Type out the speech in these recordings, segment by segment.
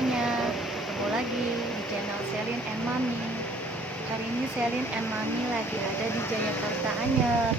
semuanya, ketemu lagi di channel Selin and Mami. Hari ini Selin and Mami lagi ada di Jayakarta Anyer.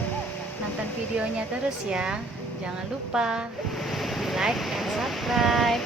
Nonton videonya terus ya. Jangan lupa di like and subscribe.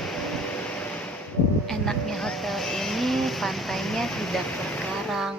Enaknya hotel ini pantainya tidak berkarang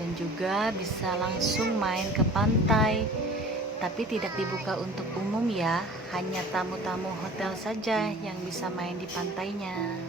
dan juga bisa langsung main ke pantai. Tapi tidak dibuka untuk umum ya, hanya tamu-tamu hotel saja yang bisa main di pantainya.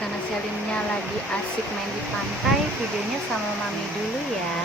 Karena Selinnya lagi asik main di pantai, videonya sama Mami dulu ya.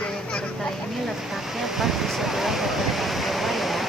Jayakarta ini letaknya pas di sebelah Hotel Margola ya.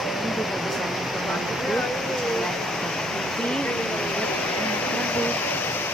Ini juga bisa main teman duduk, bisa live TV, lihat perahu.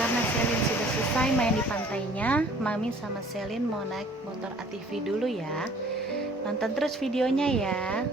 Karena Selin sudah selesai main di pantainya, Mami sama Selin mau naik motor ATV dulu ya. Nonton terus videonya ya.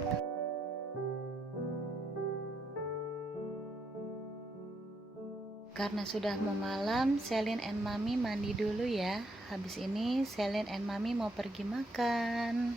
Karena sudah mau malam, Selin and Mami mandi dulu ya. Habis ini Selin and Mami mau pergi makan.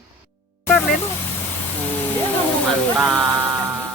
Mantap.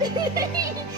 Hehehe